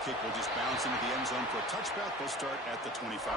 that kick will just bounce into the end zone for a touchback. They'll start at the 25.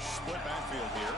Split backfield here.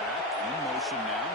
Back in motion now.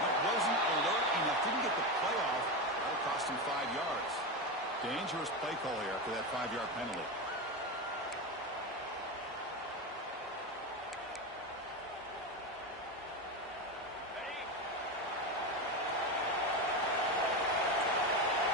That wasn't alert enough. Didn't get the play off. That'll cost him 5 yards. Dangerous play call here after that 5-yard penalty.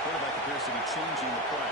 Quarterback appears to be changing the play.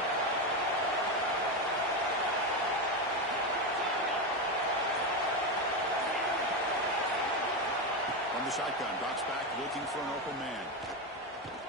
From the shotgun, drops back looking for an open man.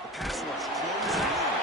The pass rush closing in.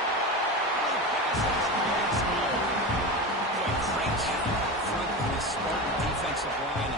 Great job up front on this Spartan defensive line.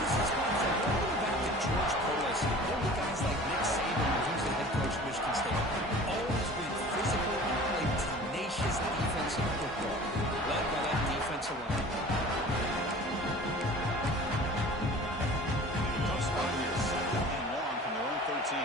This is one thing. All the way back to George Polis. All the guys like Nick Saban, who's the head coach of Michigan State. Always been physical and played tenacious defensive football. Led by that defensive line. Tough spot here. 2nd and long from their own 13.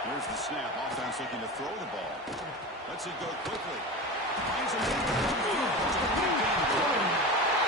Here's the snap. Offense looking to throw the ball. Lets it go quickly. Finds a man.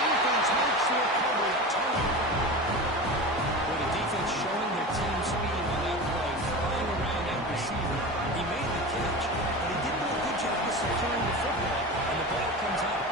Defense makes the recovery. Well, the defense showing their team speed on that play, flying around that receiver. He made the catch, but he didn't do a good job of securing the football, and the ball comes out.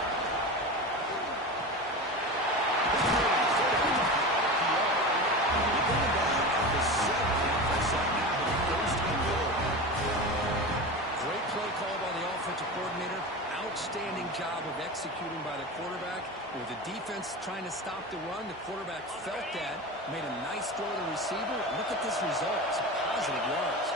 Great play call by the offensive coordinator. Outstanding job of executing by the quarterback. With the defense trying to stop the run, the quarterback felt that, made a nice throw to the receiver. Look at this result. It's positive yards.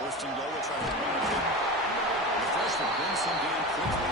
First and goal, we'll try to run it in. The freshman brings him down quickly.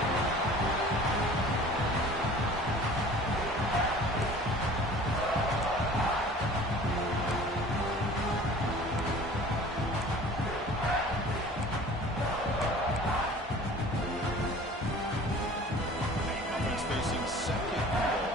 Offense facing 2nd and goal.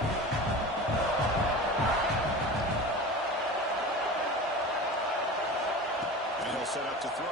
And he'll set up to throw.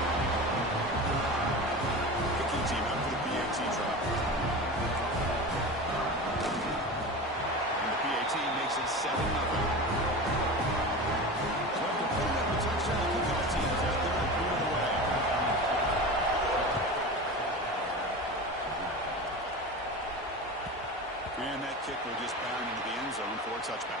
And that kick will just bound into the end zone for a touchback.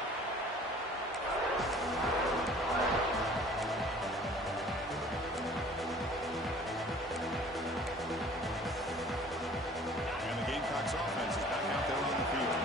And the Gamecocks offense is back out there on the field.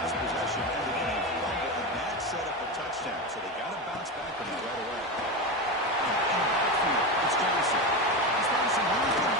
Last possession ended in a fumble, and that set up a touchdown. So they got to bounce back from it right away. It's Johnson. He's found some room for the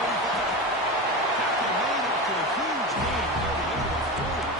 tackle made it to a huge gain near the end of the 40.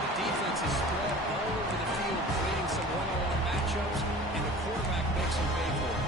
The defense is spread all over the field, creating some one-on-one matchups, and the quarterback makes them pay for it.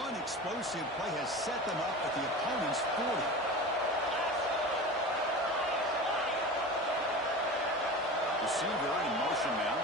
One explosive play has set them up at the opponent's 40. Receiver in motion now.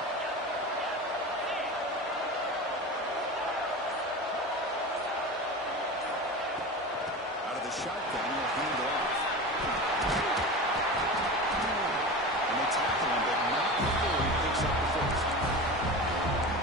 Out of the shotgun, he'll hand it off. And they tackle him, but not before he picks up the first.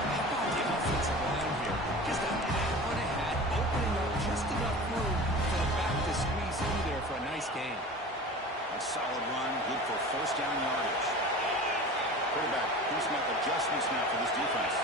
How about the offensive line here? Just a hat on a hat, opening up just enough room for the back to squeeze through there for a nice gain. A solid run, good for first down yardage. Quarterback, here's some adjustments now for this defense.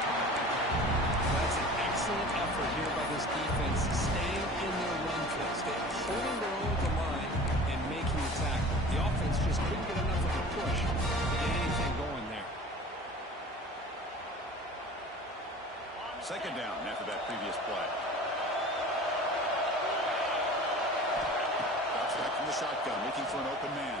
the shotgun, looking for an open man.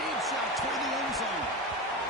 Deep shot toward the end zone.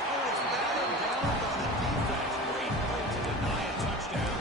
Oh, it's batted down by the defense. Great play to deny a touchdown.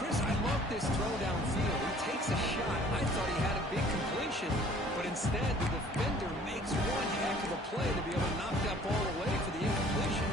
Chris, I love this throw downfield. He takes a shot. I thought he had a big completion, but instead the defender makes one heck of a play to be able to knock that ball away for the incompletion.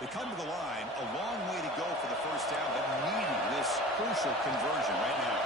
They come to the line, a long way to go for the first down, but needing this crucial conversion right now.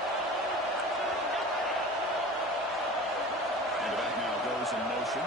And the back now goes in motion.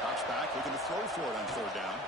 Drops back, looking to throw for it on third down.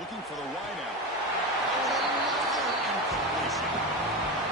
Looking for the wide out. Oh, another incompletion.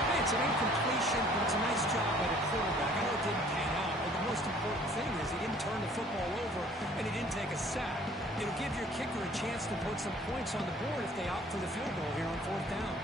Hey, it's an incompletion, but it's a nice job by the quarterback. I know it didn't pan out, but the most important thing is he didn't turn the football over and he didn't take a sack. It'll give your kicker a chance to put some points on the board if they opt for the field goal here on fourth down.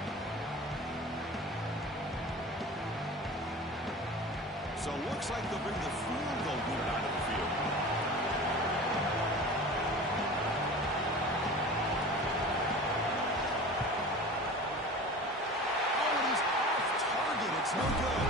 So it looks like they'll bring the field goal unit out of the field. It's no good.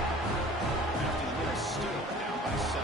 After the miss, still down by 7.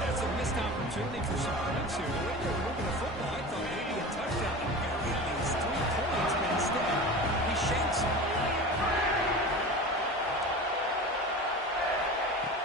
That's a missed opportunity for some points here. The way they were moving the football, I thought maybe a touchdown, at least 3 points, but instead, he shakes it.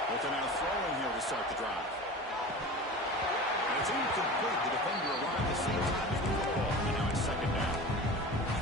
Looking now throwing here to start the drive. And it's incomplete. The defender arrived the same time as the football. And now it's second down.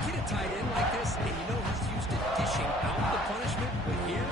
You get a tight end like this, and you know he's used to dishing out the punishment, but here,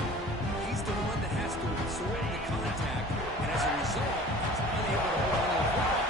he's the one that has to absorb the contact, and as a result, he's unable to hold on to the football.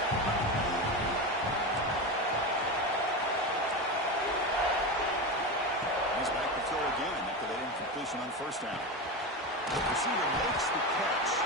He's back to throw again after that incompletion on first down. The receiver makes the catch.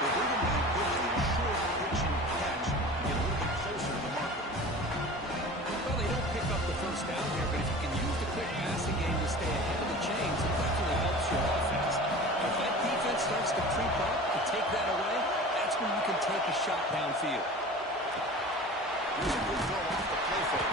They're going to be good for a short pitching catch to get a little bit closer to the marker. Well, they don't pick up the first down here, but if you can use the quick passing game to stay ahead of the chains, it definitely helps your offense. If that defense starts to creep up and take that away, that's when you can take a shot downfield. Here's a good throw off the play fake.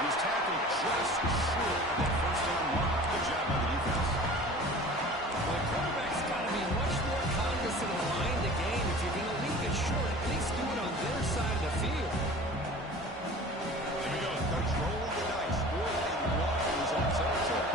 He's tackled just short of that first down mark. Good job by the defense. Well, the quarterback's got to be much more cognizant of the line of the game. If you're going to leave it short, at least do it on their side of the field. There you go. Coach rolling the dice. 4th and 1 in his own territory.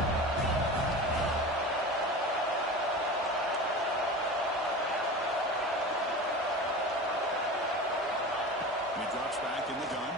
And he drops back in the gun.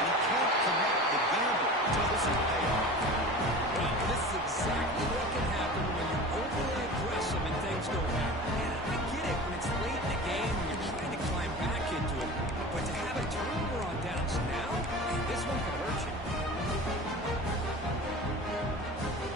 And he can't connect the gamble until this is payoff. Well, this is exactly what can happen when you're overly aggressive and things go bad. And I get it when it's late in the game and you're trying to climb back into it. But to have a turnover on downs now, this one could hurt you.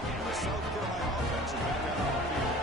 And the South Carolina offense is back out on the field.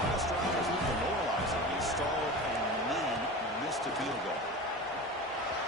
Last drive was looking demoralizing. He stalled and then missed a field goal.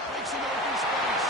Breaks into open space.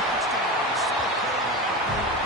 Touchdown, South Carolina.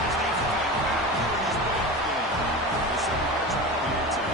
As they fight back here in this playoff game. The 7-yard try to be into.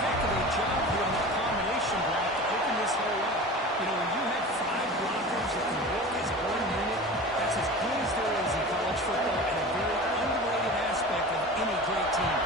Heck of a job here on that combination block to open this hole up. You know, when you had 5 blockers that can work as one unit, that's as good as there is in college football and a very underrated aspect of any great team.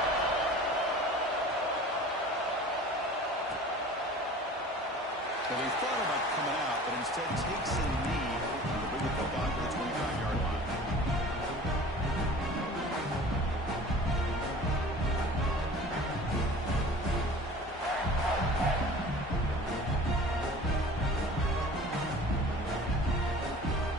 Well, he thought about coming out, but instead takes a knee to bring the football to the 25-yard line.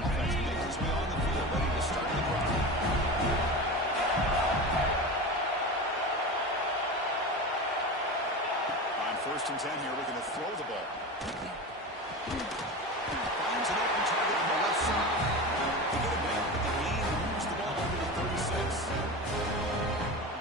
Offense makes its way on the field, ready to start the drive. On 1st and 10 here, we're going to throw the ball. Finds an open target on the left side. To get it back with the gain and moves the ball over to 36.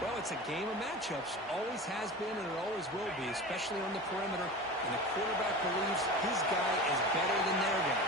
Well, it's a game of matchups. Always has been and it always will be, especially on the perimeter. And the quarterback believes his guy is better than their guy.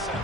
7.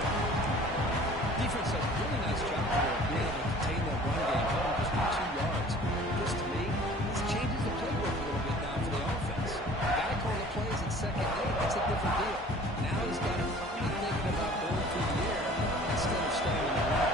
Defense does a really nice job here of being able to contain that run game, held him just for 2 yards. This, to me, this changes the playbook a little bit now for the offense. Got to call the plays at second and 8. That's a different deal. Now he's got to probably thinking about going through the air instead of staying in the run.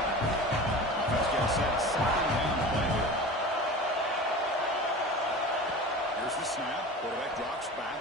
Let's get set. Second down play here. Here's the snap. Quarterback drops back.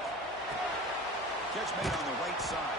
Catch made on the right side.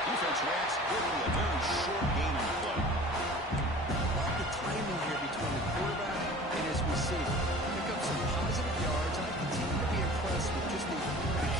Defense reacts quickly. A very short gain on the play. The timing here between the quarterback and his receiver. Pick up some positive yards, and I continue to be impressed with just the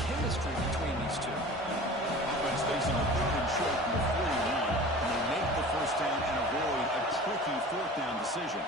chemistry between these two. Offense facing a 3rd and short from the 41, and they make the first down and avoid a tricky 4th down decision.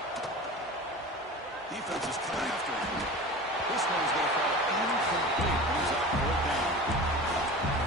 Defense is coming after him. This one is going to fall incomplete. Moves out 4th down.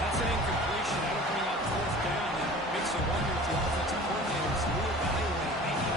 That's an incompletion. That'll bring up 4th down, and makes you wonder if the offensive coordinators reevaluate maybe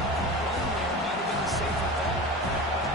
run there might have been the safer call.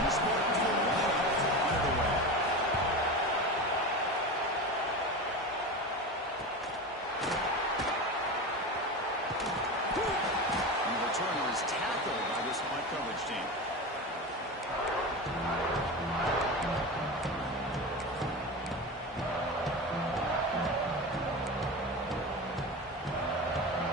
The Spartans will line up to fire away. And the returner is tackled by this punt coverage team.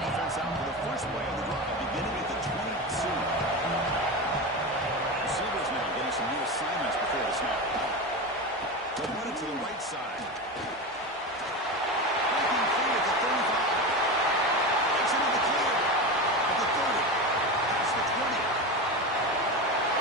Offense out for the first play of the drive, beginning at the 22. Receivers now getting some new assignments before the snap. They'll run it to the right side. Breaking free at the 35. Takes it in the clear at the 30. Past the 20.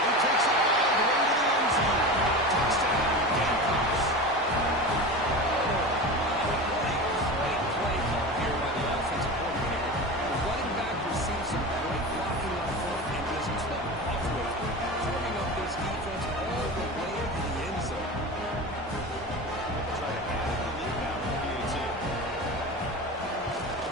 He takes it all the way to the end zone. Touchdown, Gamecocks. Great play call here by the offensive coordinator. The running back receives some great blocking up front and just took off with it, turning up this defense all the way to the end zone. Try to add the lead now for PAT.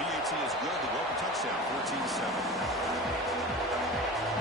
PAT is good to go for touchdown, 14-7.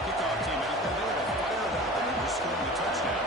Kickoff team out there. They're going to fire it up and then just scoring the touchdown.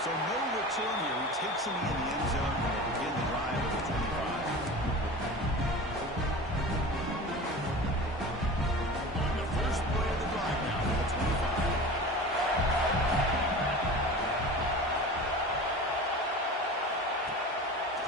So no return here. He takes him in the end zone and will begin the drive at the 25. On the first play of the drive now at the 25.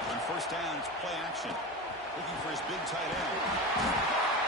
On first down, it's play action. Looking for his big tight end.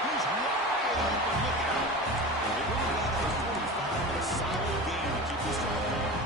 He's wide open. Look out. They bring it out to the 45, but a solid gain to keep this drive going.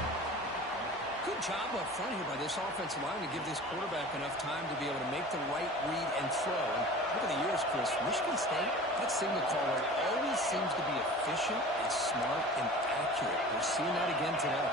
Good job up front here by this offensive line to give this quarterback enough time to be able to make the right read and throw. And over the years, Chris, Michigan State, that signal caller always seems to be efficient and smart and accurate. We're seeing that again today.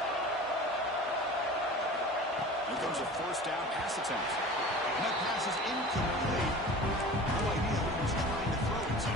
Here comes a first down pass attempt. And that pass is incomplete. No idea who he's trying to throw it to.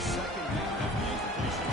Second down after the incompletion.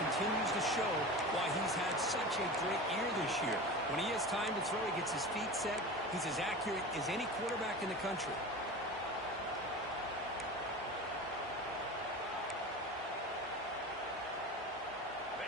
Continues to show why he's had such a great year this year. When he has time to throw, he gets his feet set. He's as accurate as any quarterback in the country.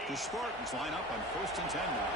The Spartans line up on 1st and 10 now.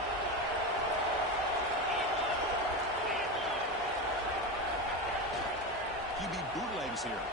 QB bootlegs here.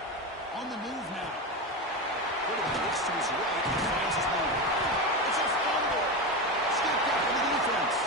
On the move now. Quarterback looks to his right and finds his man. It's a fumble. Scooped up in the defense.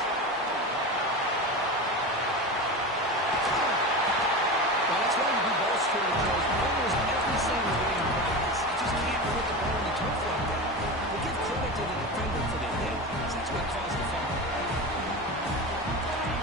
Well, that's why you do ball security drills almost every single day in practice. You just can't put the ball in the turf like that. We'll give credit to the defender for the hit, because that's what caused the fumble.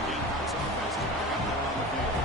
Gamecocks offense is back out there on the field.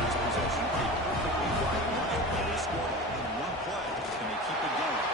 This possession a perfectly right play to score in one play. Can they keep it going?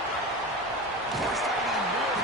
First down and more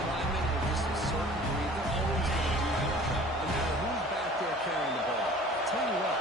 defensive linemen are just a certain breed. They're always going to do their job, no matter who's back there carrying the ball. I'll tell you what,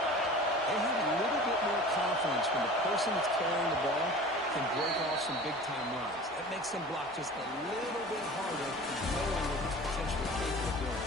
they have a little bit more confidence when the person that's carrying the ball can break off some big-time runs. That makes them block just a little bit harder, knowing what he's potentially capable of doing.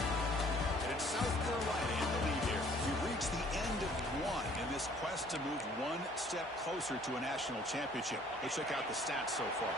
And it's South Carolina in the lead here. We reach the end of one in this quest to move one step closer to a national championship. Let's check out the stats so far.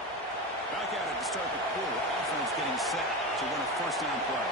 Back at it to start the quarter. Offense getting set to win a first down play.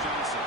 Johnson.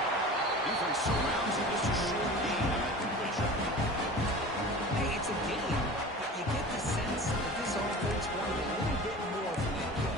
Defense surrounds him. Just a short gain on that completion. Hey, it's a game, but you get the sense that this offense wanted a little bit more from that play.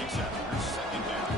Makes that first second down.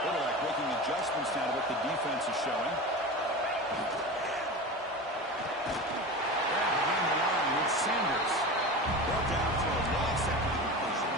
Quarterback making adjustments now to what the defense is showing. Sanders brought down for a loss after the completion.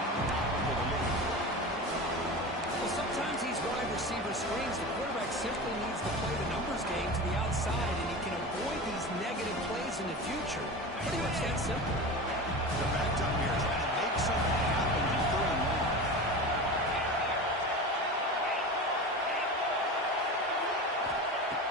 Well, sometimes these wide receiver screens, the quarterback simply needs to play the numbers game to the outside, and he can avoid these negative plays in the future. Pretty much that simple. They're backed up here, trying to make something happen in third and long.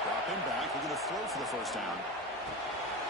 Drop him back. We're going to throw for the first down.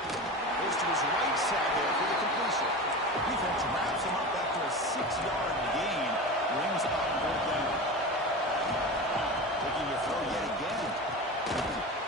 Goes to his right side there for the completion. Defense wraps him up after a 6-yard gain. Brings up fourth down. Looking to throw yet again.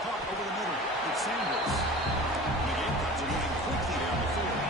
Caught over the middle with Sanders. The Gamecocks are moving quickly down the field.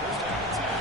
First down attack.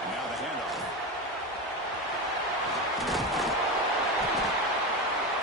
And now the handoff.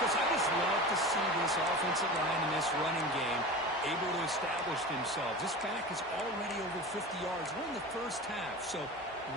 I just love to see this offensive line in this running game able to establish themselves. This back is already over 50 yards. We're in the first half, so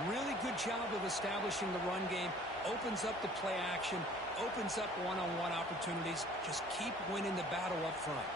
really good job of establishing the run game. Opens up the play action, opens up one-on-one opportunities. Just keep winning the battle up front.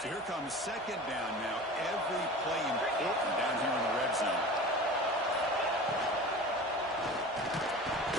So here comes second down now. Every play important down here in the red zone.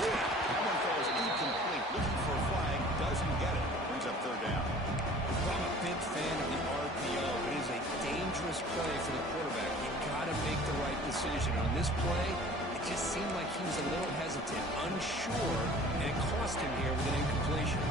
That one throw is incomplete. Looking for a flag. Doesn't get it. Brings up third down. I'm a big fan of the RPO. It is a dangerous play for the quarterback. You got to make the right decision. On this play, it just seemed like he was a little hesitant, unsure, and it cost him here with an incompletion.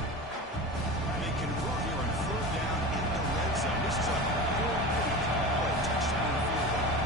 And they convert here on third down in the red zone. This is a 4-point play. Touchdown on the field goal.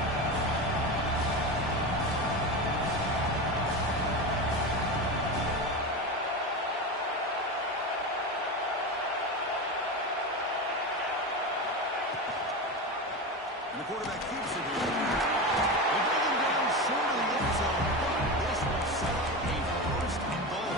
And the quarterback keeps it here. They're digging down short of the end zone, but this will set up a first and goal.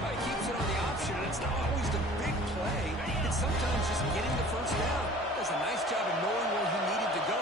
He keeps it on the option, and it's not always the big play. It's sometimes just getting the first down. Does a nice job of knowing where he needed to go.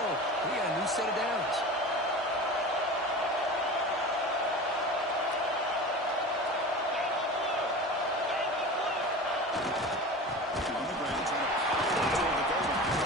We got a new set of downs. On the ground, trying to power it toward the goal line.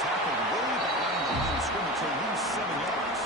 Tackled way behind the line of scrimmage. He'll lose 7 yards.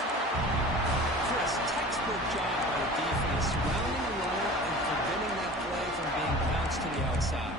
Chris, textbook job by the defense, surrounding the runner and preventing that play from being bounced to the outside.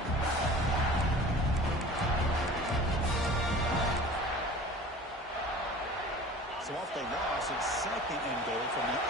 So off the loss, it's second and goal from the 8.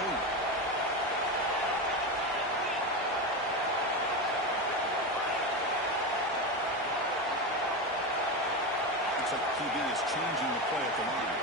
Looks like QB is changing the play at the line.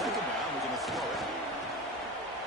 Second down, we're going to throw it.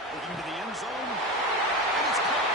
Looking to the end zone. And it's caught.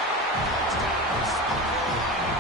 Touchdown, South Carolina.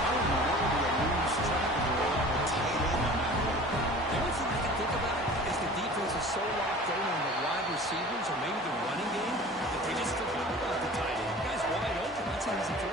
How in the world do they lose track of the ball or tight end on that one? The only thing I can think about is the defense is so locked in on the wide receivers or maybe the running game that they just forgot about the tight end. The guy's wide open. That's an easy throw.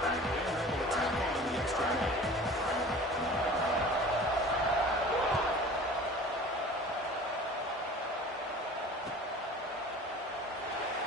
They're able to tack on the extra man.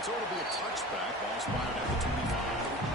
So it'll be a touchback. Ball spotted at the 25.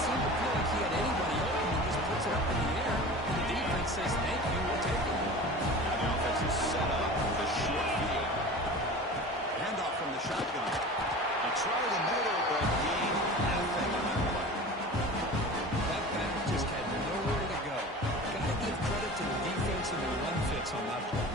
seem to feel like he had anybody open. He just puts it up in the air. And the defense says, thank you, we'll take it. Now the offense is set up for the short field. Handoff from the shotgun. They try the middle, but gain nothing on that play. That back just had nowhere to go. Got to give credit to the defense and their run fits on that play.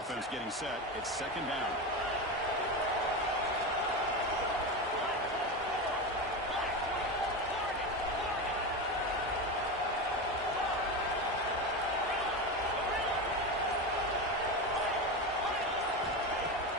Offense getting set. It's second down.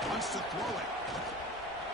Wants to throw it.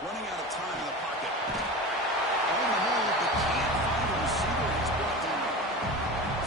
Running out of time in the pocket. On the move, but can't find a receiver. He's brought down.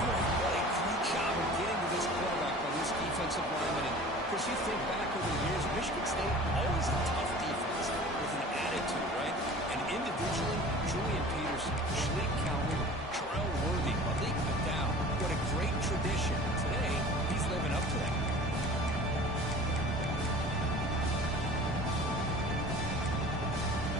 Great play, great job of getting to this quarterback by this defensive lineman. And of course, you think back over the years, Michigan State always a tough defense with an attitude, right? And individually, Julian Peterson, Shalik Calhoun, Terrell Worthy, Malik McDowell, what a great tradition. Today, he's living up to that.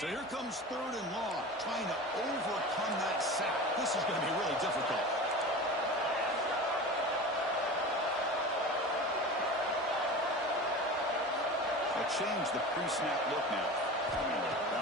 So here comes third and long, trying to overcome that sack. This is going to be really difficult. They'll change the pre-snap look now.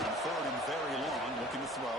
Down third and very long, looking to throw.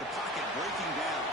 The pocket breaking down.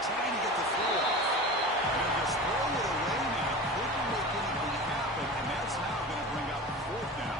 Trying to get the throw off. And just throw it away now. Couldn't make anything happen, and that's now going to bring out the fourth down.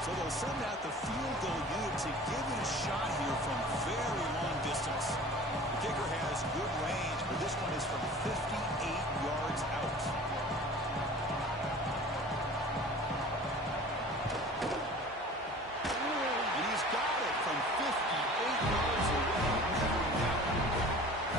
So they'll send out the field goal unit to give it a shot here from very long distance. The kicker has good range, but this one is from 58 yards out. And he's got it from 58 yards away.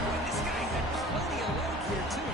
Boy, this guy had plenty of luck here, too.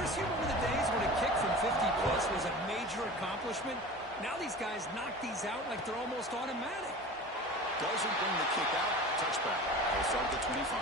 Chris, you remember the days when a kick from 50-plus was a major accomplishment? Now these guys knock these out like they're almost automatic. Doesn't bring the kick out. Touchback. They'll start at the 25.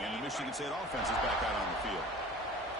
And the Michigan State offense is back out on the field.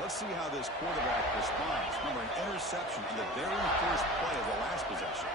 Let's see how this quarterback responds. Remember, an interception in the very first play of the last possession.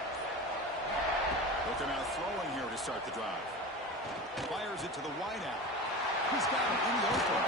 But they're now throwing here to start the drive. Fires it to the wideout. He's got it in the open.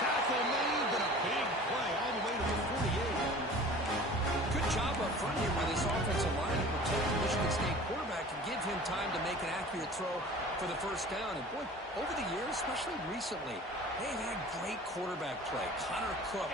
Tackle made, but a big play all the way to the 48. Good job up front here by this offensive line to protect the Michigan State quarterback and give him time to make an accurate throw for the first down. And, boy, over the years, especially recently, they've had great quarterback play. Connor Cook,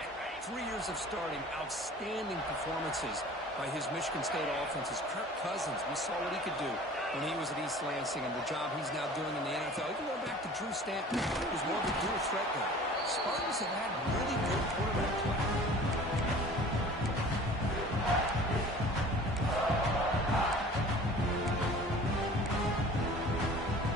3 years of starting, outstanding performances by his Michigan State offenses. Kirk Cousins, we saw what he could do when he was at East Lansing and the job he's now doing in the NFL. Even going back to Drew Stanton, who's more of a dual threat guy. Spartans have had really good quarterback play.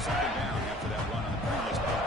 Second down after that run on the previous play.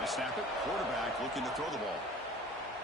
They snap it. Quarterback looking to throw the ball.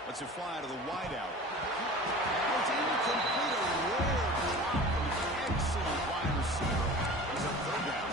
Lets it fly to the wideout. It's incomplete. A rare drop from an excellent wide receiver. It's a third down.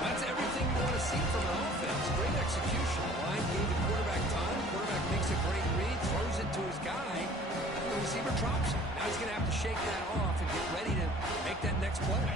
That's everything you want to see from an offense. Great execution. The line gave the quarterback time. Quarterback makes a great read, throws it to his guy, and the receiver drops it. Now he's going to have to shake that off and get ready to make that next play.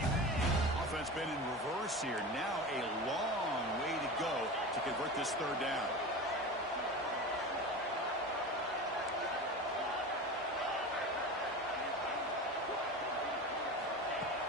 Offense been in reverse here. Now a long way to go to convert this third down.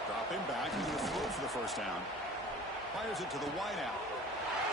Dropping back, he's going to throw for the first down. Fires it to the wideout.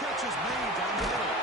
Catch is made down the middle.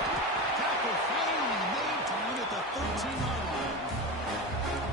Tackle finally made down at the 13-yard line.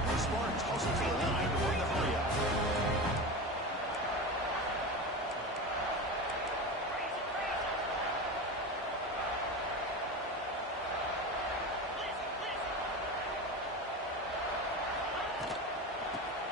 The Spartans hustle to the line to bring the hurry up.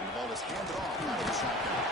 And the ball is handed off out of the shotgun.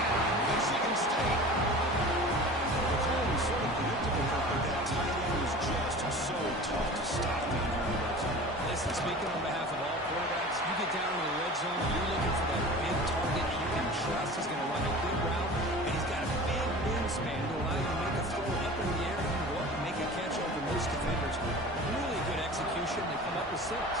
assists.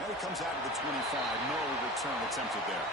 Now he comes out to the 25. No return attempted there.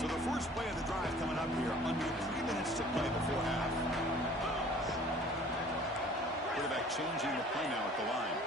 So the first play of the drive coming up here. Under 3 minutes to play before half. Quarterback changing the play now at the line.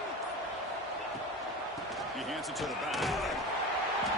He hands it to the back.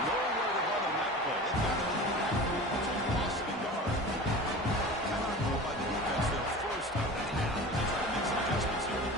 Nowhere to run on that play. They got it in the back. It's a loss of a yard. Cannot go by the defense there first out of the half as they try to make some adjustments here.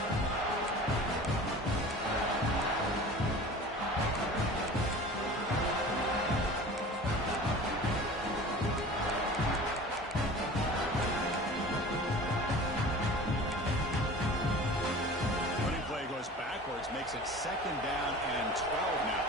Running play goes backwards, makes it 2nd down and 12 now.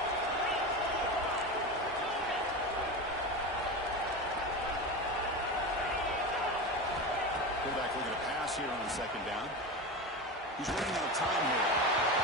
Quarterback looking to pass here on 2nd down. He's running out of time here.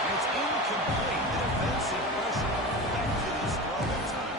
And it's incomplete. The defensive pressure affected his throw that time.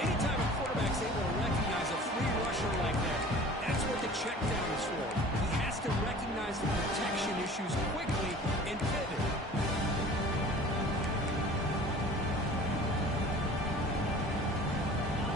Anytime a quarterback's able to recognize a free rusher like that, that's what the check down is for. He has to recognize the protection issues quickly and pivot.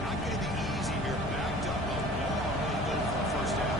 Not going to be easy here. Backed up a long way to go for a first down.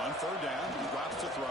On 3rd down, he drops to throw.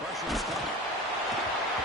Pressure is coming.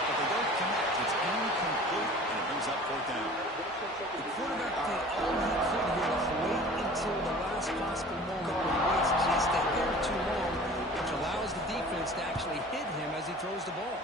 But they don't connect. It's incomplete, and it brings up 4th down. The quarterback did all he could here to wait until the last possible moment, but he waits just a hair too long, which allows the defense to actually hit him as he throws the ball.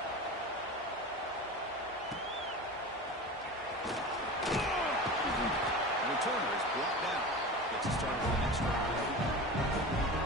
The returner is blocked down. Gets us started with the next drive.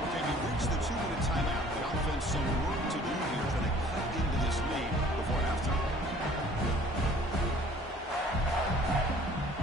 Okay, we've reached the 2-minute timeout. The offense some work to do here, trying to cut into this lead before halftime.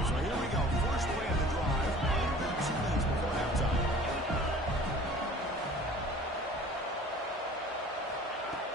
So here we go. First play of the drive. Under 2 minutes before halftime.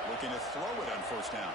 Looking to throw it on 1st down.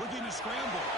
Looking to scramble.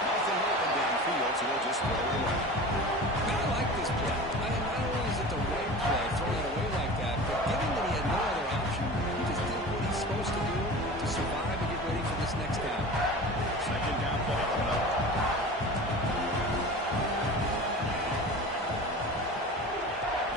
Nothing open downfield, so we'll just throw it away. I like this play. I mean, not only is it the right play, throwing it away like that, but given that he had no other option, he just did what he's supposed to do to survive and get ready for this next down. 2nd down play coming up.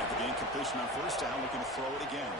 After the incompletion on 1st down, looking to throw it again.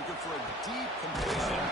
Looking for a deep completion.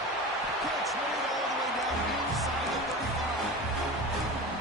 Catch made all the way down inside the 35.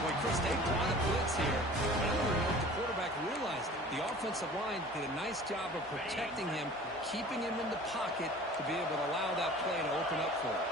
Boy, Chris, they brought a blitz here, but I don't know if the quarterback realized it. The offensive line did a nice job of protecting him, keeping him in the pocket to be able to allow that play to open up for him.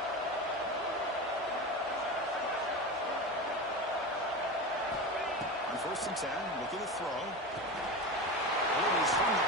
On 1st and 10, looking to throw. It is from the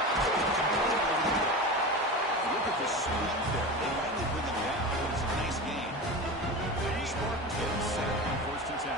look at the speed there. They finally bring him down. It's a nice gain. Spartans getting set on 1st and 10.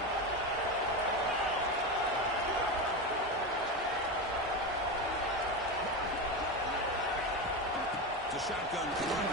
It's a shotgun run.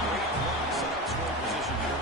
Great run, set up scoring position here.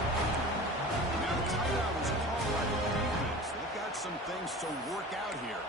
Now the timeout is called by the defense. They've got some things to work out here.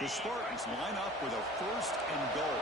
The Spartans line up with a 1st and goal.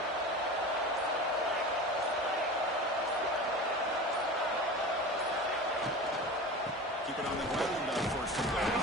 Keep it on the ground on 1st and goal.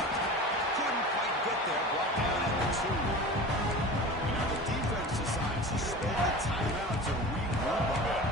Couldn't quite get there. Brought down at the 2. And now the defense decides to spend the timeout to regroup a bit.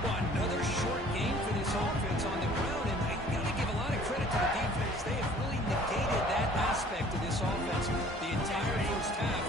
Well, another short game for this offense on the ground, and you got to give a lot of credit to the defense. They have really negated that aspect of this offense the entire first half,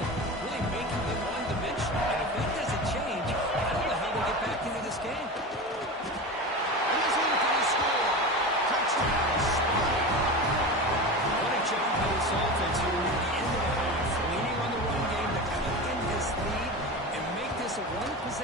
really making them one-dimensional. And if that doesn't change,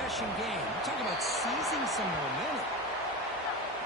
refreshing game. Talk about seizing some momentum.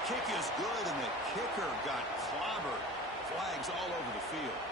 Kick is good, and the kicker got clobbered. Flags all over the field.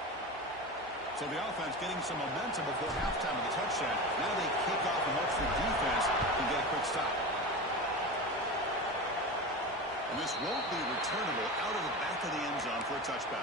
So the offense getting some momentum before halftime of the touchdown. Now they kick off and hope the defense can get a quick stop. And this won't be returnable out of the back of the end zone for a touchback.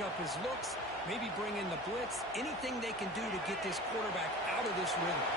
Up his looks, maybe bring in the blitz, anything they can do to get this quarterback out of this rhythm.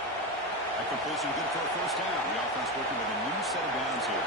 That completion good for a first down. The offense working with a new set of downs here.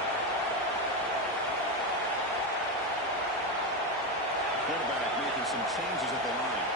Quarterback making some changes at the line.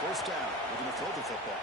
First down, looking to throw the football.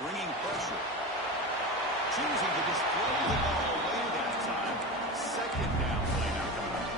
Bringing pressure. Choosing to just throw the ball away that time. Second down play now coming up.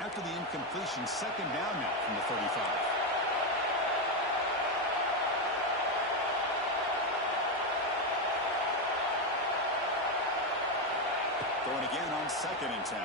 After the incompletion, second down now from the 35. Throwing again on 2nd and 10.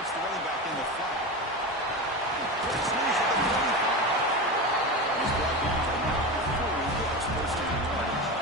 It's the running back in the flat. He's brought down for now before he gets first down yardage.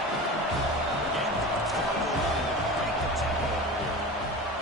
Again, it's coming to the line to crank the tempo up here.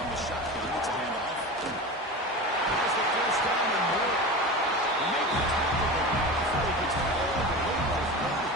On the shotgun, it's a handoff. There's the first down and more. He made the tackle, but now before he gets all the way to his body.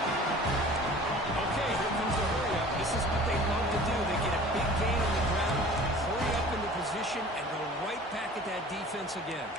Okay, here comes the hurry-up. This is what they love to do. They get a big gain on the ground, hurry up into position, and go right back at that defense again.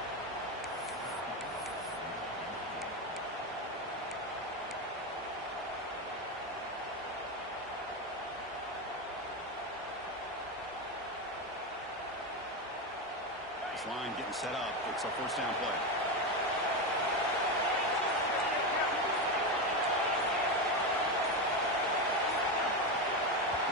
This line getting set up. It's a first down play.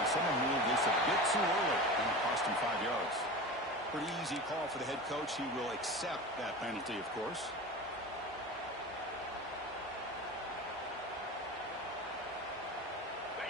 Someone moved this a bit too early, and it cost him 5 yards. Pretty easy call for the head coach. He will accept that penalty, of course.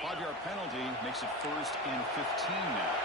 Five-yard penalty makes it 1st and 15 now.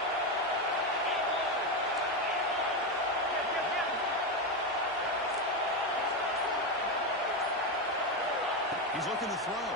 He's looking to throw.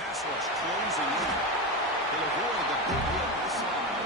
Pass rush closing in. He'll avoid the big hit this side.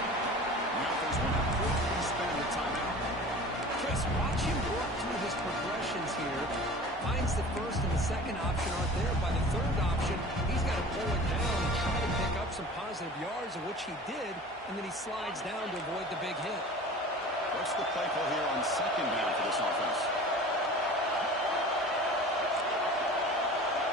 The offense will not quickly spend a timeout. Chris, watch him work through his progressions here. Finds the first and the second option aren't there. By the third option, he's got to pull it down and try to pick up some positive yards, of which he did, and then he slides down to avoid the big hit. What's the play call here on second down for this offense?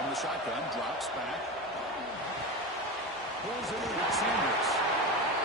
From the shotgun, drops back. Pulls it in with Sanders.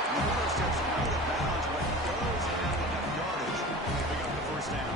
And the runner steps out of bounds, but does have enough yardage to pick up the first down.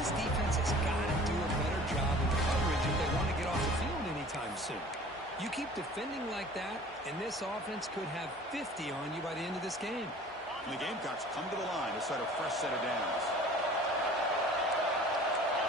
This defense has got to do a better job of coverage if they want to get off the field anytime soon. You keep defending like that, and this offense could have 50 on you by the end of this game. And the Gamecocks come to the line to start a fresh set of downs.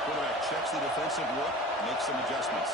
Quarterback checks the defensive look, makes some adjustments.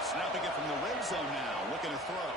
Snapping it from the red zone now, looking to throw.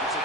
It's a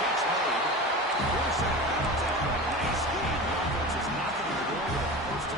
catch made. Force out of bounds after a nice gain. The offense is knocking on the door with a first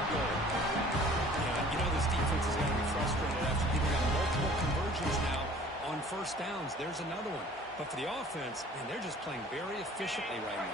first downs, there's another one. But for the offense, man, they're just playing very efficiently right now.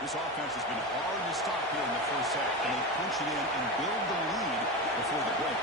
This offense has been hard to stop here in the first half, and they punch it in and build the lead before the break.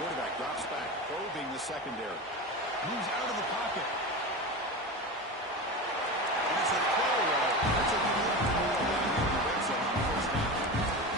Quarterback drops back, probing the secondary. Moves out of the pocket. And it's a throw roll. That's a good look for in the red zone on first down.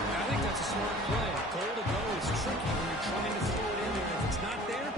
I think that's a smart play. Goal to go is tricky when you're trying to throw it in there. If it's not there,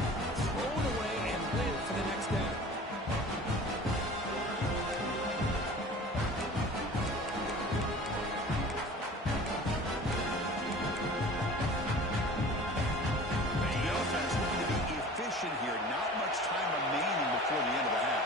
throw it away and live for the next down. Here, not much time remaining before the end of the half.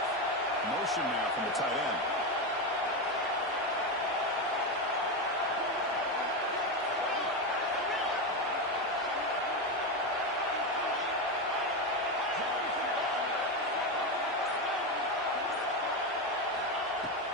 Motion now from the tight end.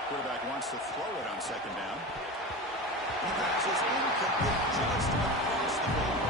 Quarterback wants to throw it on second down. The pass is incomplete, just across the goal.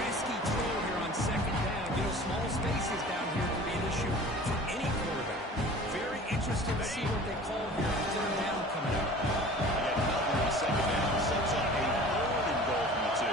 Risky throw here on second down. You know, small spaces down here can be an issue for any quarterback. Very interesting to see what they call here on third down coming up. Again, nothing on second down. Sets up a 3rd and goal from the 2.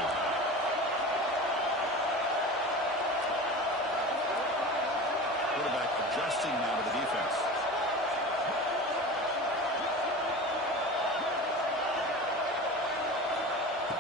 Quarterback adjusting now to the defense.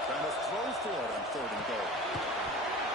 Trying to throw for it on 3rd and goal.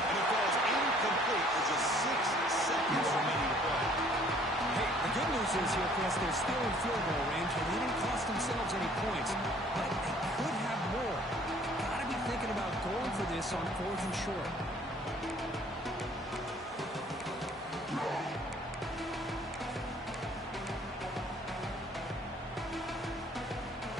And it falls incomplete. There's just 6 seconds remaining to play. Hey, the good news is here, Chris, they're still in field goal range, and they didn't cost themselves any points. But they could have more. Got to be thinking about going for this on 4th and short.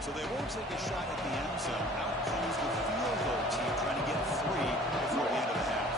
So they won't take a shot at the end zone. Out comes the field goal team trying to get 3 before the end of the half.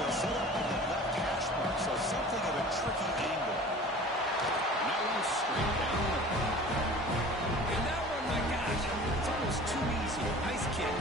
They'll set up on the left hash mark, so something of a tricky angle. Now one straight down. And that one, my gosh, it's almost too easy. Nice kick.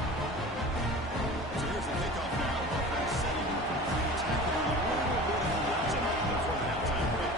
So here's the kickoff now. Offense setting for tackling a little bit of momentum before the halftime break.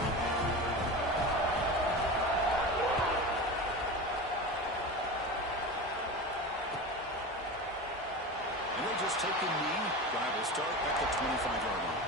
And they'll just take the knee. Drive will start at the 25-yard line.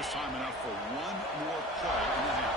Just time enough for one more play in the half.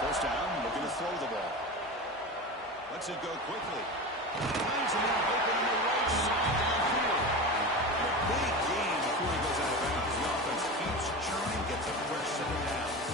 First down, looking to throw the ball. Lets it go quickly. Finds him out open on the right side downfield. A big gain before he goes out of bounds. The offense keeps churning, gets a fresh set of downs.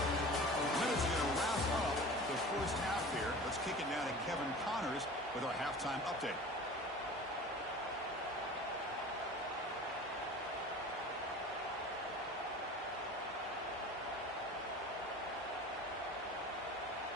Minutes are going to wrap up the first half here. Let's kick it now to Kevin Connors with our halftime update.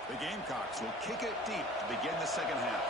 The Gamecocks will kick it deep to begin the second half.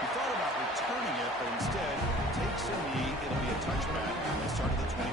He thought about returning it, but instead takes a knee. It'll be a touchback on the start of the 25.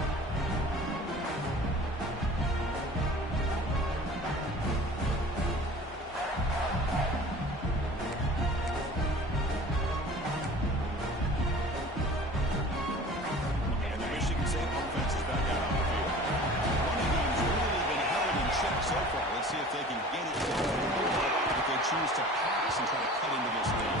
See if they can get it if they choose to pass and try to cut into this lead.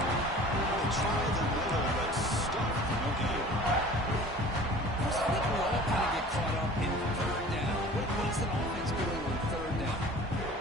They try the middle, but stuck. No gain. I think we all kind of get caught up in third down. What is an offense doing on third down?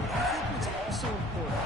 But I think what's also important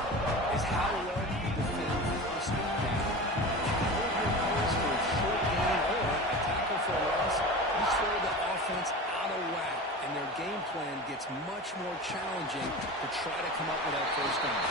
is how well you defend first down. If you hold your opponents for a short gain or a tackle for a loss, you throw the offense out of whack, and their game plan gets much more challenging to try to come up with that first down.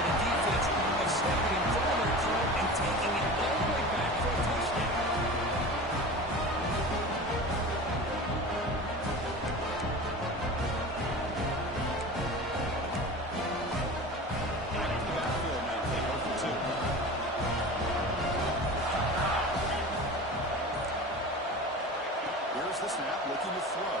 snap, looking to throw.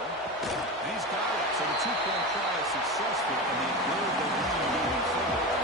And he's got it. So the two-point try is successful, and they build the lead moving forward.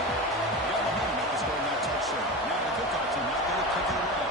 Got momentum after scoring that touchdown. Now the kickoff team out there to kick it away.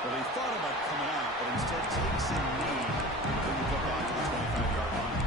Well, they thought about coming out, but instead takes a knee and bring the football to the 25-yard line.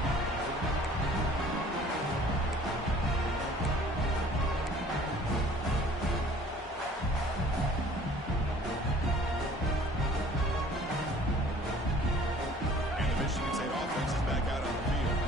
And the Michigan State offense is back out on the field.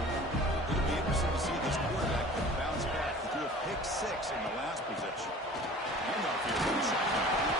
It'll be interesting to see this quarterback bounce back. He threw a pick six in the last possession. And off here for the shotgun.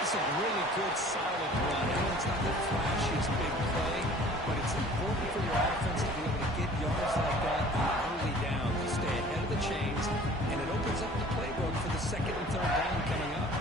It's a really good, solid run. I know it's not the flashiest big play, but it's important for your offense to be able to get yards like that early down to stay ahead of the chains, and it opens up the playbook for the second and third down coming up.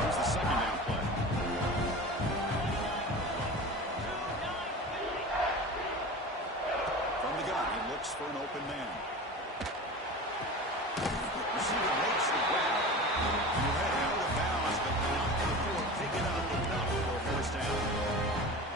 Here's the second down play. From the gun, he looks for an open man. Receiver makes the grab. You had it out of bounds, but not before picking up enough for a first down.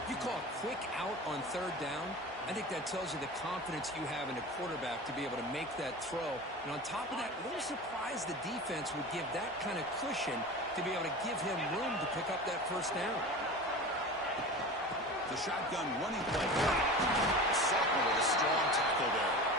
You call quick out on third down. I think that tells you the confidence you have in a quarterback to be able to make that throw. And on top of that, a little surprised the defense would give that kind of cushion to be able to give him room to pick up that first down. The shotgun running play. Sophomore with a strong tackle there.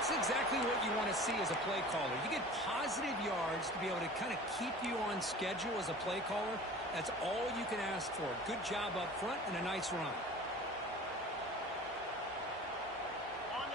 It's exactly what you want to see as a play caller. You get positive yards to be able to kind of keep you on schedule as a play caller. That's all you can ask for. Good job up front and a nice run.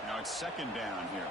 Now it's second down here.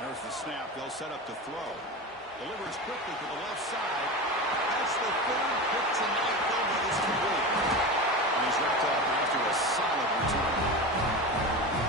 There's the snap. They'll set up to throw. Delivers quickly to the left side. That's the third pick tonight. They'll be this QB. And he's wrapped up after a solid return.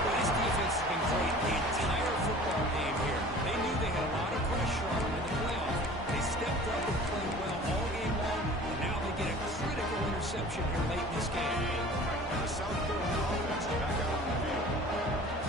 Well, this defense has been great the entire football game here. They knew they had a lot of pressure on them in the playoffs. They stepped up and played well all game long, and now they get a critical interception here late in this game. And the South Carolina offense is back out on the field.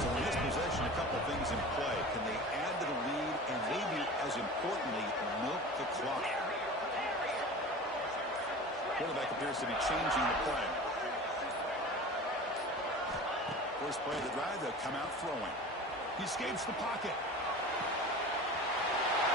So in this possession, a couple things in play. Can they add to the lead and maybe, as importantly, milk the clock? Quarterback appears to be changing the play. First play of the drive, they'll come out throwing. He escapes the pocket.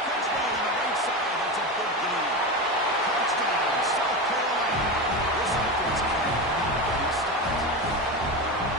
Touchdown on the right side. That's a big gain. Touchdown, South Carolina. This offense cannot be stopped.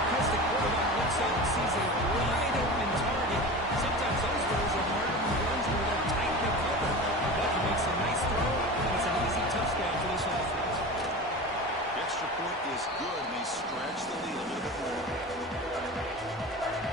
Because the quarterback looks out and sees a wide open target. Sometimes those throws are harder than the ones where they're tightly covered. But he makes a nice throw, and it's an easy touchdown for this offense. The extra point is good, and they stretch the lead a little bit more.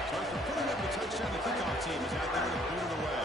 So after putting up the touchdown, the kickoff team is out there to boot it away.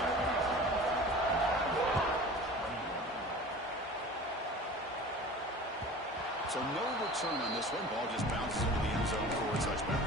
So no return on this one. Ball just bounces into the end zone for a touchback.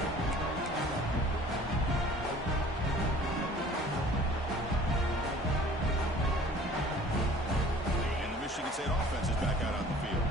And the Michigan State offense is back out on the field.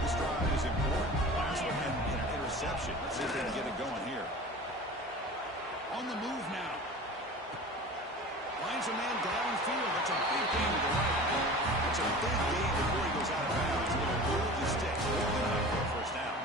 This drive is important. Last one had an interception. Let's see if they can get it going here. On the move now. Finds a man downfield. That's a big gain to the right. It's a big gain before he goes out of bounds. A little move the sticks. More than enough for a first down.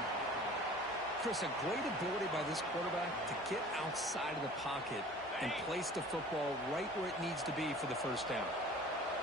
Chris, a great ability by this quarterback to get outside of the pocket and place the football right where it needs to be for the first down.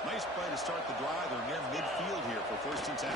Nice play to start the drive. They're near midfield here for first and 10.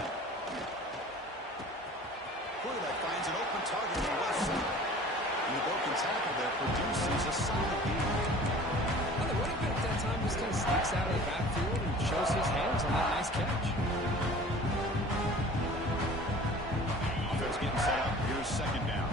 Quarterback finds an open target on the left side. And the broken tackle there produces a solid gain. Well, the running back at that time just kind of sneaks out of the backfield and shows his hands on that nice catch. Offense getting set up. Here's second down.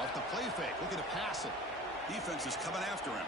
Off the play fake. Looking to pass it. Defense is coming after him.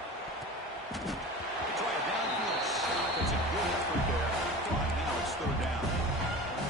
They try a downfield shot. That's a good effort there. Fine. Now it's third down.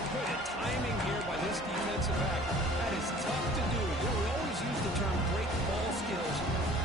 Good timing here by this defensive back. That is tough to do. You know, we always use the term great ball skills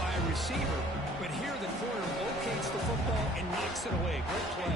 by a receiver, but here the corner locates the football and knocks it away. Great play.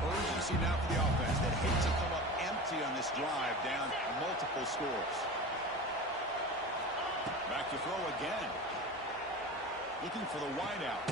Urgency now for the offense that hates to come up empty on this drive, down multiple scores. Back to throw again. Looking for the wideout.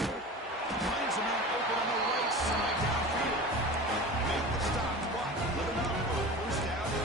Finds a man open on the right side downfield. Make the stop. But good enough for a first down at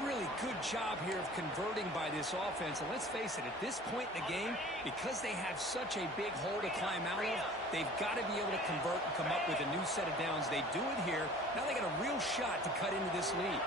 29. Really good job here of converting by this offense. And let's face it, at this point in the game, because they have such a big hole to climb out of, they've got to be able to convert and come up with a new set of downs. They do it here. Now they got a real shot to cut into this lead.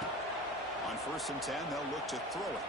On 1st and 10, they'll look to throw it.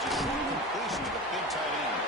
Just short completion to the big tight end.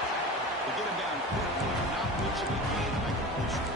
To get him down quickly, not much of a gain on that completion.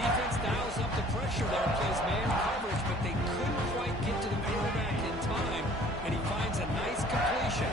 Defense dials up the pressure there, plays man coverage, but they couldn't quite get to the quarterback in time, and he finds a nice completion.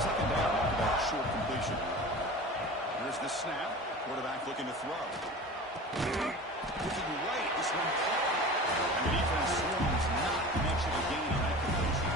2nd down after that short completion. Here's the snap. Quarterback looking to throw. Looking right. This one caught. And the defense swarms not much of a gain on that completion.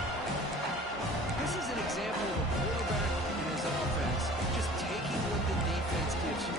This is an example of a quarterback in his offense just taking what the defense gives you.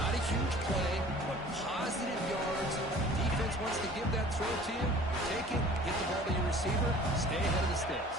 Not a huge play, but positive yards. Defense wants to give that throw to you. Take it, get the ball to your receiver, stay ahead of the sticks.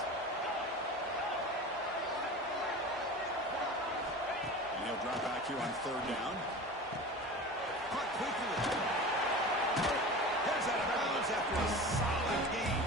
And he'll drop back here on 3rd down. Caught quickly. Heads out of bounds after a solid gain.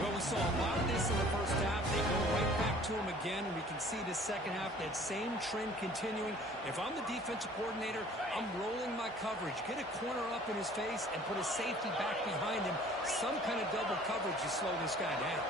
Well, we saw a lot of this in the first half. They go right back to him again, and we can see the second half, that same trend continuing. If I'm the defensive coordinator, I'm rolling my coverage. Get a corner up in his face and put a safety back behind him. Some kind of double coverage to slow this guy down.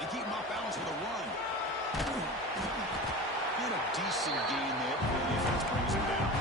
And keep him off balance with a run. And a decent gain there before the defense brings him down.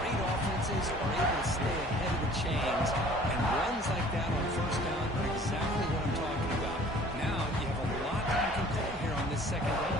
Great offenses are able to stay ahead of the chains, and runs like that on 1st down are exactly what I'm talking about. Now you have a lot that you can call here on this 2nd down.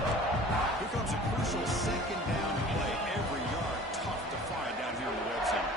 Here comes a crucial 2nd down play. Every yard tough to find down here in the red zone.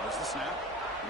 There's the snap.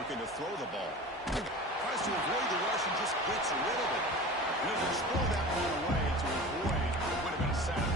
Looking to throw the ball. Tries to avoid the rush and just gets rid of it. And he'll just throw that one away to avoid what would have been a sack.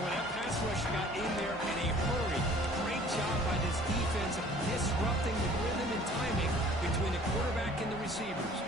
When that pass rush got in there in a hurry, great job by this defense of disrupting the rhythm and timing between the quarterback and the receivers.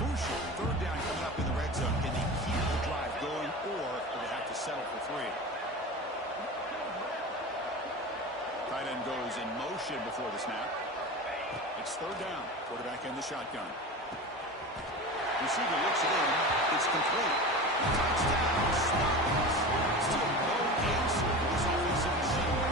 Crucial 3rd down coming up in the red zone. Can they keep the drive going, or do they have to settle for 3? Tight end goes in motion before the snap. It's 3rd down. Quarterback in the shotgun. Receiver looks it in. It's complete. Touchdown. Spartans. Still no answer for this offensive machine.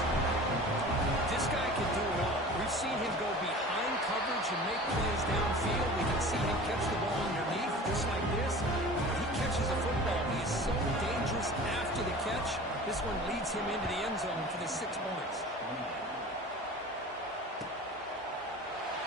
This guy can do it all. We've seen him go behind coverage and make plays downfield. We can see him catch the ball underneath, just like this. When he catches a football, he is so dangerous after the catch. This one leads him into the end zone for the 6 points.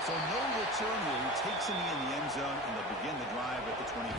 So no return here. He takes him in the end zone, and they'll begin the drive at the 25.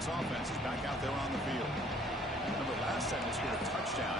Offense is back out there on the field. Remember last time they scored a touchdown.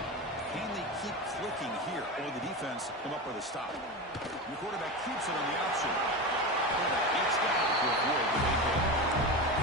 Can they keep clicking here, or the defense come up with a stop? The quarterback keeps it on the option. Quarterback eats that to avoid the big hit.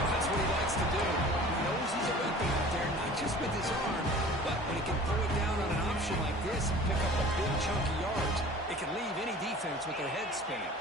That's what he likes to do. He knows he's a weapon out there, not just with his arm, but when he can throw it down on an option like this and pick up a big chunk of yards, it can leave any defense with their head spinning.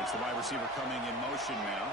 It's the wide receiver coming in motion now.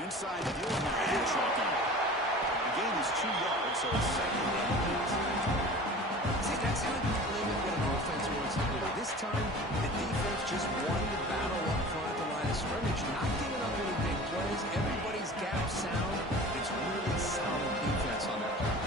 Inside the deal now for the shotgun. The gain is 2 yards, so it's 2nd and 8. See, that's how you limit what an offense wants to do. This time, the defense just won the battle up front at the line of scrimmage, not giving up any big plays. Everybody's gap sound. It's really solid defense on that part.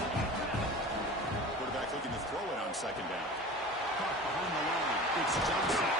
Quarterback looking to throw it on 2nd down. Caught behind the line. It's Johnson.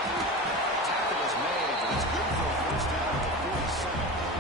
Tackle is made, but it's good for a first down at the 47.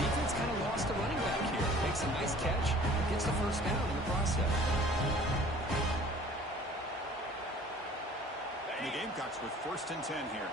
Defense kind of lost a running back here. Makes a nice catch, gets the first down in the process. And the Gamecocks with 1st and 10 here.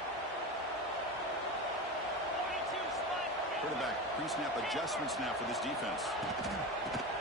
Quarterback pre-snap adjustments now for this defense.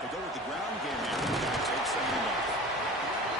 They go with the ground game here. Takes them off.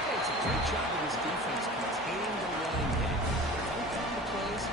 Hey, it's a great job of this defense containing the running game. Don't come to plays.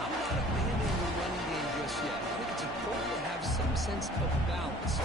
I'm not abandoning the running game just yet. I think it's important to have some sense of balance. So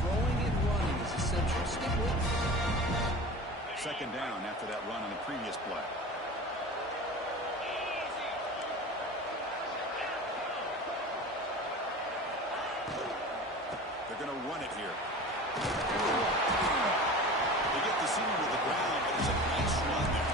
throwing and running is essential. Stick with it. Second down after that run on the previous play. They're going to run it here. They get the senior to the ground, but it's a nice run there.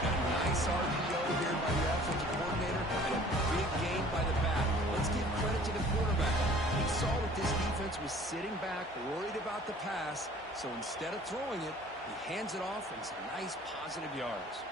And a nice RPO here by the offensive coordinator and a big gain by the back. Let's give credit to the quarterback. He saw that this defense was sitting back, worried about the pass, so instead of throwing it, he hands it off and some nice positive yards.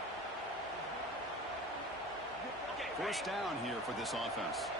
First down here for this offense.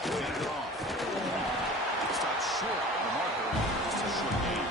Hand it off. Stopped short on the marker. Just a short gain.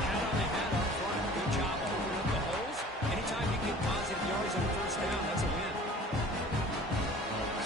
Hat on the hat up front. Good job opening up the holes. Anytime you get positive yards on first down, that's a win.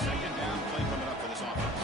Second down play coming up for this offense.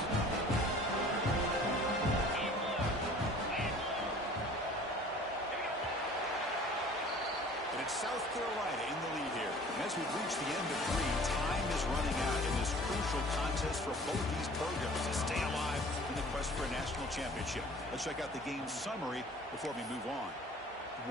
And it's South Carolina in the lead here. And as we've reached the end of 3, time is running out in this crucial contest for both these programs to stay alive in the quest for a national championship. Let's check out the game summary before we move on.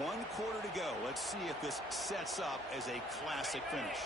1 quarter to go. Let's see if this sets up as a classic finish.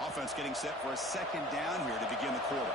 Offense getting set for a second down here to begin the quarter.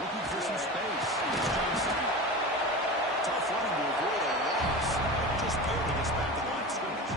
Looking for some space. Tough running to avoid a loss. Just barely gets back to the line of scrimmage.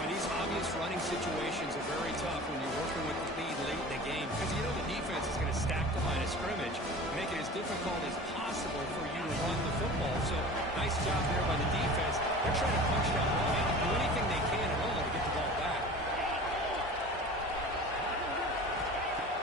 When these obvious running situations are very tough when you're working with the lead late in the game because you know the defense is going to stack the line of scrimmage, make it as difficult as possible for you to run the football. So nice job there by the defense. They're trying to punch that line and do anything they can at all to get the ball back.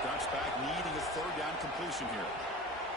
Drops back, needing a third down completion here.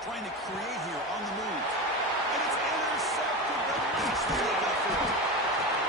Trying to create here on the move. And it's intercepted. But that's the look of the field.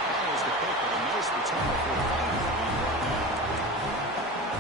Follows the pick with a nice return before finally being brought down.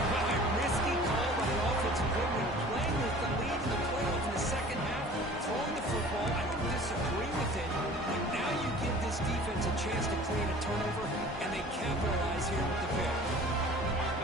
Well, a risky call by the offensive coordinator playing with the lead in the playoff in the second half, throwing the football. I don't disagree with it, but now you give this defense a chance to create a turnover, and they capitalize here with the pick.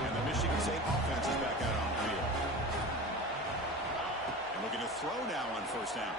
And the Michigan State offense is back out on the field. And looking to throw now on first down.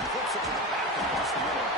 Flips it to the back and across the middle.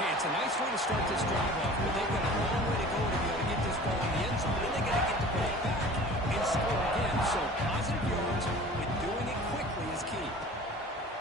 Hey, it's a nice way to start this drive off, but they've got a long way to go to be able to get this ball in the end zone. Then they got to get the ball back and score again. So positive yards, but doing it quickly is key.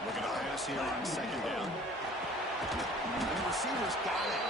Looking to pass here on second down. And the receivers got it.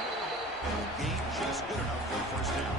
And the game just good enough for the first down.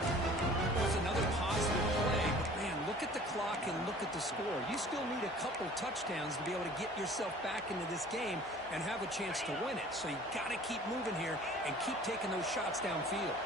Well, it's another positive play, but man, look at the clock and look at the score. You still need a couple touchdowns to be able to get yourself back into this game and have a chance to win it. So you got to keep moving here and keep taking those shots downfield.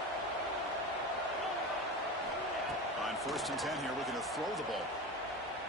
On first and 10 here, looking to throw the ball.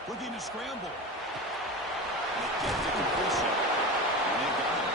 Looking to scramble. And they get the completion. And they got it.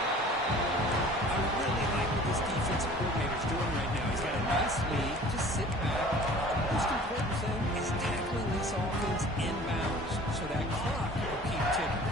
I really like what this defensive coordinator is doing right now. He's got a nice lead. Just sit back. Most important thing is tackling this offense inbounds so that clock will keep ticking.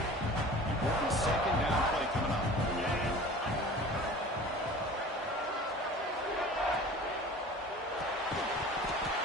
Important second down play coming up.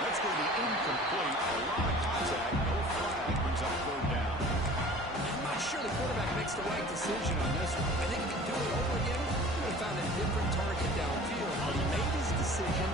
Let's go to the incomplete. A lot of contact. No flag. Brings up third down. I'm not sure the quarterback makes the right decision on this one. I think if he could do it over again, he would have found a different target downfield. He made his decision.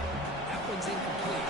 That one's incomplete.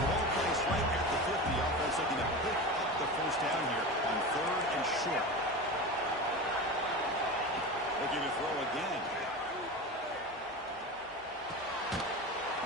Ball placed right at the 50. Offense looking to pick up the first down here on third and short. Looking to throw again.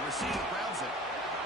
Receiver grabs it.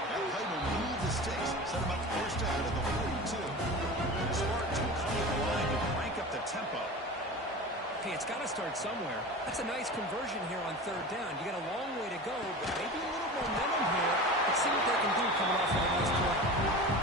That play will move the sticks. Set him up first down at the 42. Smart to play the line to crank up the tempo. Hey, it's got to start somewhere. That's a nice conversion here on third down. You got a long way to go, but maybe a little momentum here. Let's see what they can do coming off of a nice play.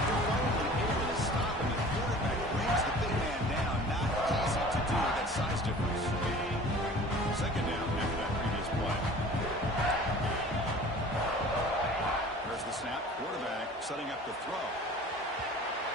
They're finally able to stop, and the quarterback brings the big man down. Not easy to do with that size difference. Second down after that previous play. throw.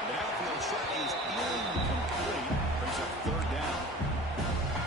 The downfield shot is incomplete. Brings up third down.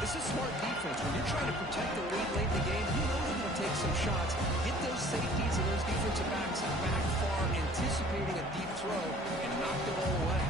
This is smart defense. When you're trying to protect the lead late in the game, you know they're going to take some shots. Get those safeties and those defensive backs back far, anticipating a deep throw, and knock the ball away.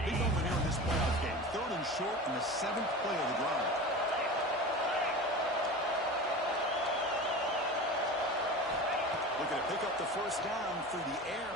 Big moment here in this playoff game. Third and short in the 7th play of the drive. Looking to pick up the first down through the air.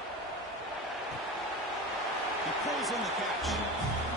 He pulls in the catch.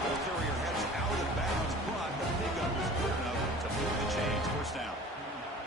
Ball carrier heads out of bounds, but the pickup was good enough to move the chains. First down.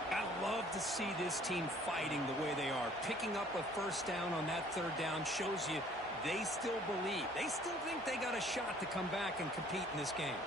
I love to see this team fighting the way they are. Picking up a first down on that third down shows you they still believe. They still think they got a shot to come back and compete in this game.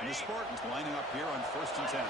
And the Spartans lining up here on 1st and 10.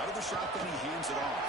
Out of the shotgun, he hands it off.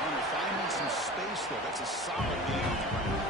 And they're finding some space there. That's a solid gain on the ground.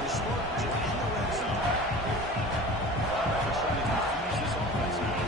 The Spartans are in the red zone. They're trying to confuse this offense now.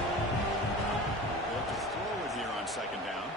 They'll have to throw it here on 2nd down.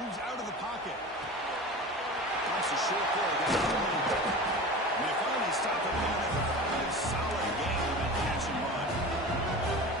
Moves out of the pocket. That's a short throw. And they finally stop him down at the 5. Solid gain on that catch and run.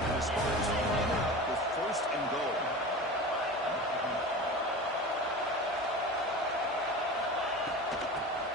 And the Spartans are line up with 1st and goal.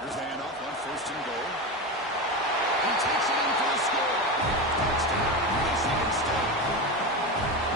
Here's the handoff on 1st and goal. He takes it in for the score. Touchdown, Michigan State.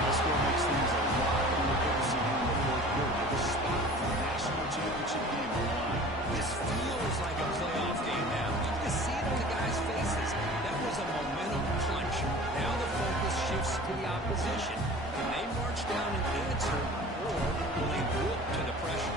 The score makes things a lot more interesting here in the 4th quarter. The spot for the national championship game on the line. This feels like a playoff game now. You can see it on the guys' faces. That was a momentum punch. Now the focus shifts to the opposition. Can they march down and answer, or will they wilt to the pressure?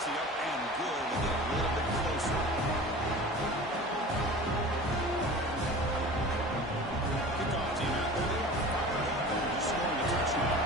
He up and good. We get a little bit closer. Kickoff team out there. They are fired up and just scoring a touchdown.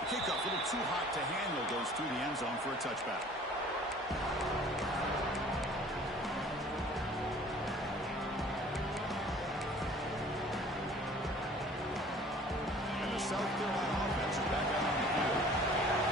The kickoff, a little too hot to handle, goes through the end zone for a touchback. South Carolina offense is back out on the field.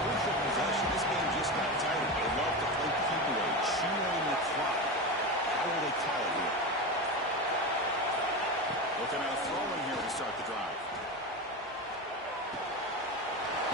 Crucial possession. This game just got tighter. They love to play keep away, chewing the clock. How will they call it here? Looking at a throw-in here to start the drive.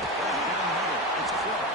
Down the middle, it's Clark.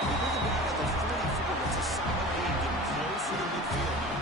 They bring him back at the 44. That's a solid lead, getting closer to midfield now.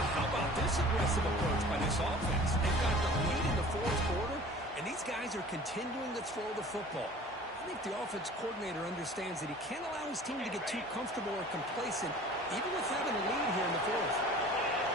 But how about this aggressive approach by this offense? They've got the lead in the 4th quarter. And these guys are continuing to throw the football. I think the offense coordinator understands that he can't allow his team to get too comfortable or complacent, even with having a lead here in the 4th.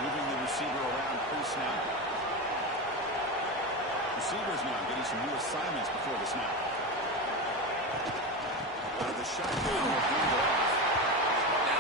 Moving the receiver around pre-snap. Receivers now getting some new assignments before the snap. Out of the shotgun, they'll hand it off.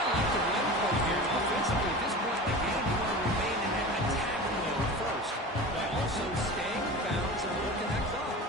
I like the run play here. Offensively, at this point in the game, you want to remain in that attack mode first, while also staying in bounds and working that clock.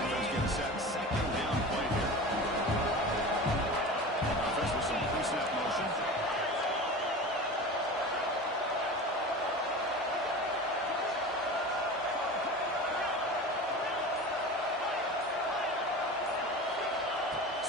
Offense getting set. 2nd down play here. Offense with some pre-snap motion.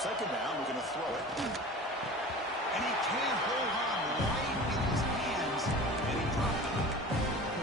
Second down, we're going to throw it. And he can't hold on right in his hands, and he dropped it.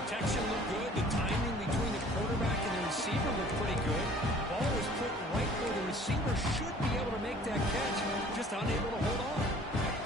Protection looked good. The timing between the quarterback and the receiver looked pretty good. Ball was put right where the receiver should be able to make that catch, just unable to hold on.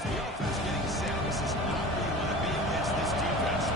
The offense getting set. This is not where you want to be against this defense.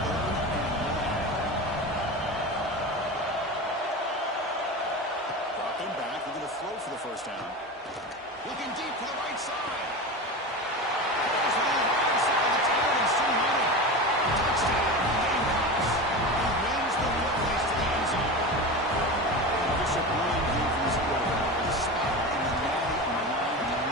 Dropping back, we're going to throw for the first down. Looking deep for the right side.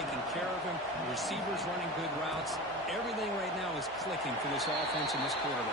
taking care of him. The receivers running good routes. Everything right now is clicking for this offense and this quarterback.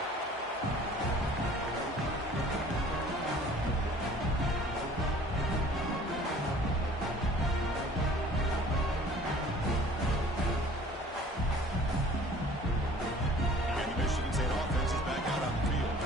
And the Michigan State offense is back out on the field.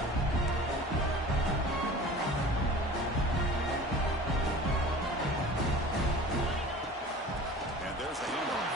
And there's the handoff.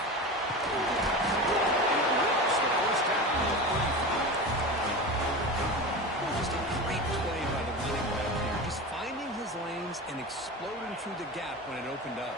Just a great play by the running back here. Just finding his lanes and exploding through the gap when it opened up.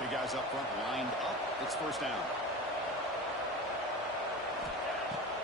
Big guys up front lined up. It's first down.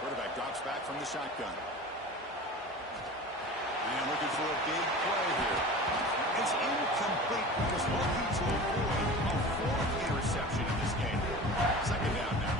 Quarterback drops back from the shotgun. And looking for a big play here. It's incomplete because lucky to avoid a fourth interception in this game. Second down now.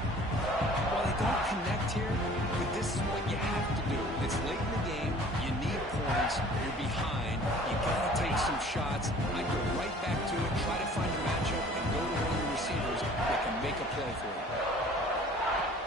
Well, they don't connect here, but this is what you have to do. It's late in the game. You need points. You're behind. You got to take some shots. I go right back to it, try to find a matchup, and go to one of the receivers that can make a play for you.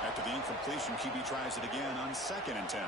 After the incompletion, QB tries it again on 2nd and 10.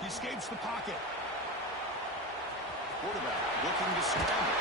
He escapes the pocket. Quarterback looking to scramble.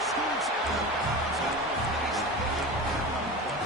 Scoots out of bounds and a nice pickup on the play.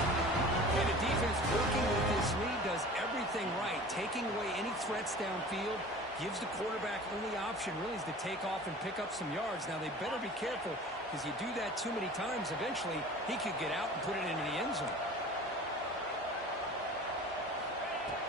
And the defense working with this lead does everything right, taking away any threats downfield, gives the quarterback only option really is to take off and pick up some yards. Now they better be careful because you do that too many times, eventually he could get out and put it into the end zone.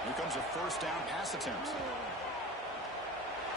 Here comes a first down pass attempt.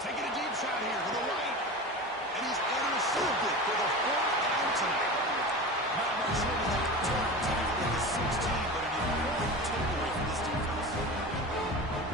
Taking a deep shot here to the right. And he's intercepted for the 4th down tonight. Not much room in that tackle at the 16, but an important takeaway from this defense.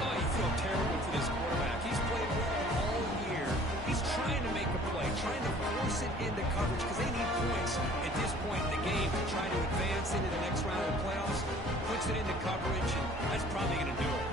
Oh, you feel terrible for this quarterback. He's played well all year. He's trying to make a play, trying to force it into coverage because they need points at this point in the game to try to advance into the next round of the playoffs. Puts it into coverage, and that's probably going to do it.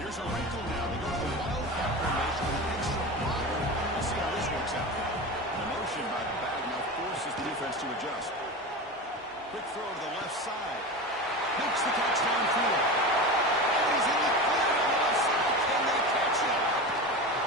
Here's a wrinkle now. They go to the wildcat formation with an extra blocker. We'll see how this works out. The motion by the back now forces the defense to adjust. Quick throw to the left side. Makes the catch downfield. And he's in the clear on the left side. Can they catch him?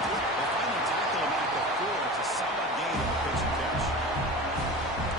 They finally tackle him at the 4. It's a solid gain on the pitch and catch.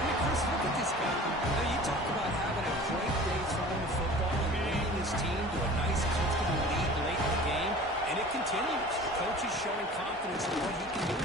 Hey, Chris, look at this guy. Now, you talk about having a great day throwing the football and leading his team to a nice, comfortable lead late in the game, and it continues. The coach is showing confidence in what he can do.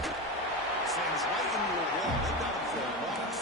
Sends right into a wall. They got him for a loss.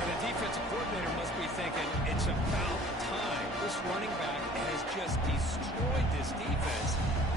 And the defensive coordinator must be thinking, it's about time. This running back has just destroyed this defense,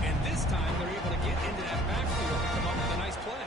and this time they're able to get into that backfield and come up with a nice play.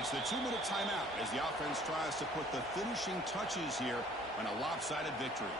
It's the 2-minute timeout as the offense tries to put the finishing touches here on a lopsided victory.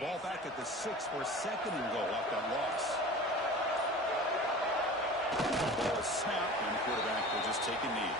Ball back at the 6 for 2nd and goal off that loss. Ball is snapped, and the quarterback will just take a knee.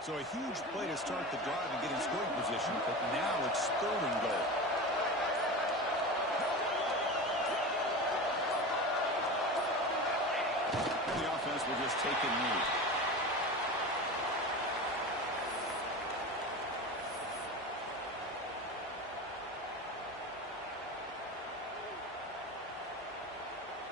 So a huge play to start the drive and get in scoring position, but now it's 3rd and goal. The offense will just take a knee.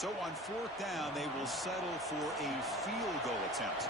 So on fourth down, they will settle for a field goal attempt.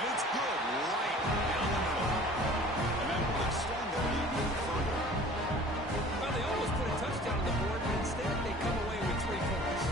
And it's good right down the middle. And that will extend their lead even further. Well, they almost put a touchdown on the board, but instead they come away with 3 points.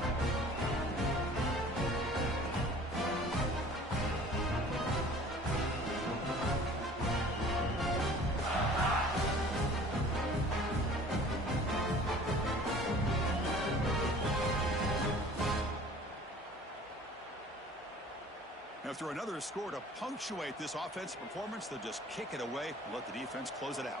After another score to punctuate this offensive performance, they'll just kick it away and let the defense close it out.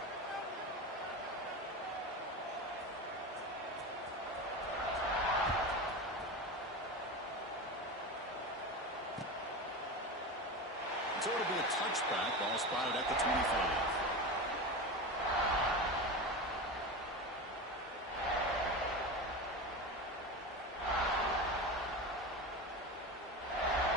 So it'll be a touchback, ball spotted at the 25.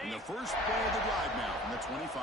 And the first play of the drive now from the 25.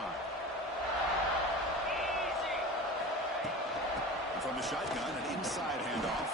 And from the shotgun, an inside handoff.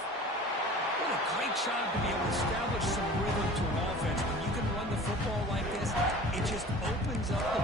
What a great job to be able to establish some rhythm to an offense. When you can run the football like this, it just opens up the